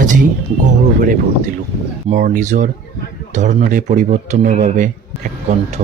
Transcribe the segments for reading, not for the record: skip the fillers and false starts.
আজি গৌৰৱেৰে ভোট দিলোঁ। মোৰ নিজৰ ধৰণৰে পৰিৱৰ্তনৰ বাবে এক কণ্ঠ।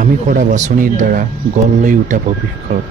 আমি কৰা বাছনিৰ দ্বাৰা গঢ় লৈ উঠা ভৱিষ্যত,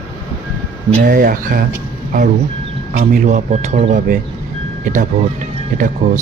ন্যায়, আশা আৰু আমি লোৱা পথৰ বাবে এটা ভোট, এটা খোঁজ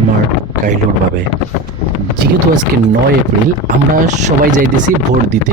আমার কাইলোর বাবে। যেহেতু আজকে 9 এপ্রিল, আমরা সবাই যাইতেছি ভোট দিতে।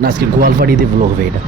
না, আজকে গোয়ালপাড়িতে ব্লগ হবে এটা।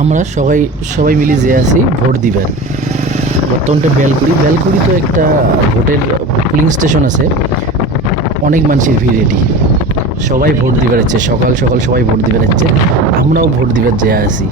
আমরা সবাই মিলে যে আছি ভোট দিবার। বর্তমানটা বেলকুড়ি তো একটা ভোটের পুলিং স্টেশন আছে, অনেক মানুষের ভিড় এটি। সবাই ভোট দিবার যাচ্ছে, সকাল সকাল সবাই ভোট দিবার যাচ্ছে, আমরাও ভোট দিবার যে আছি।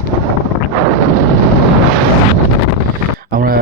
আমরা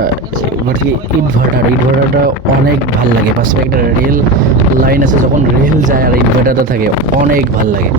এবার থেকে ইটভাটাটা অনেক ভাল লাগে। পাশে একটা রেল লাইন আছে, যখন রেল যায় আর ইটভাটাটা থাকে অনেক ভাল লাগে।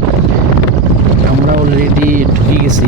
আমরা অলরেডি ঢুকে গেছি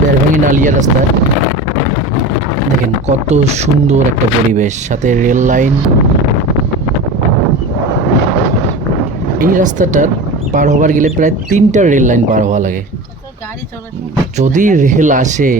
বেরভাঙি নালিয়া রাস্তায়। দেখেন কত সুন্দর একটা পরিবেশ, সাথে রেল লাইন। এই রাস্তাটা পার হবার গেলে প্রায় 3টা রেল লাইন পার হওয়া লাগে। যদি রেল আসে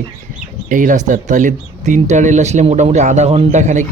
এই রাস্তার, তাহলে 3টা রেল আসলে মোটামুটি আধা ঘন্টা খানিক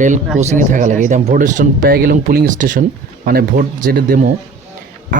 রেল ক্রসিংয়ে থাকা লাগে। এটা ভোট স্টেশন পেয়ে গেলাম, পুলিং স্টেশন, মানে ভোট যেটা দেবো।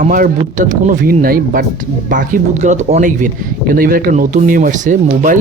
আমার বুথটাত কোনো ভিড় নাই, বাট বাকি বুথগুলো তো অনেক ভিড়। কিন্তু এবার একটা নতুন নিয়ম আসছে, মোবাইল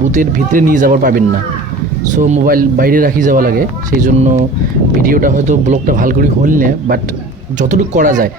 বুথের ভিতরে নিয়ে যাবার পাবেন না। সো মোবাইল বাইরে রাখি যাওয়া লাগে। সেই জন্য ভিডিওটা হয়তো ব্লগটা ভালো করে হল না, বাট যতটুকু করা যায়।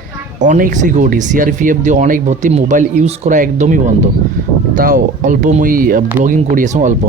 অনেক সিকিউরিটি, সিআরপিএফ দিয়ে অনেক ভর্তি, মোবাইল ইউজ করা একদমই বন্ধ। তাও অল্প মুই ব্লগিং করিয়েছি অল্প।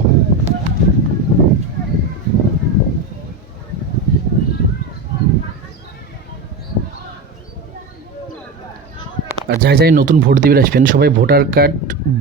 আর যাই নতুন ভোট দিবে আসবেন, সবাই ভোটার কার্ড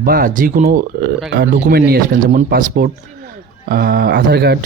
বা যে কোনো ডকুমেন্ট নিয়ে আসবেন, যেমন পাসপোর্ট, আধার কার্ড।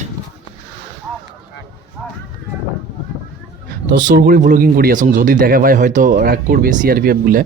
তো সরগুড়ি ব্লগিং করি আসুন, যদি দেখা পায় হয়তো রাগ করবে সিআরপিএফগুলো।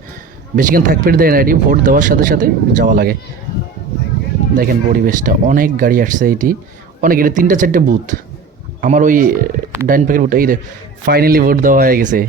বেশিক্ষণ থাকতে দেয় না, এটি ভোট দেওয়ার সাথে সাথে যাওয়া লাগে। দেখেন পরিবেশটা, অনেক গাড়ি আসছে। এটি অনেক, এটা 3টা 4টে বুথ। আমার ওই ডাইন প্যাকের বুথ, এই ফাইনালি ভোট দেওয়া হয়ে গেছে।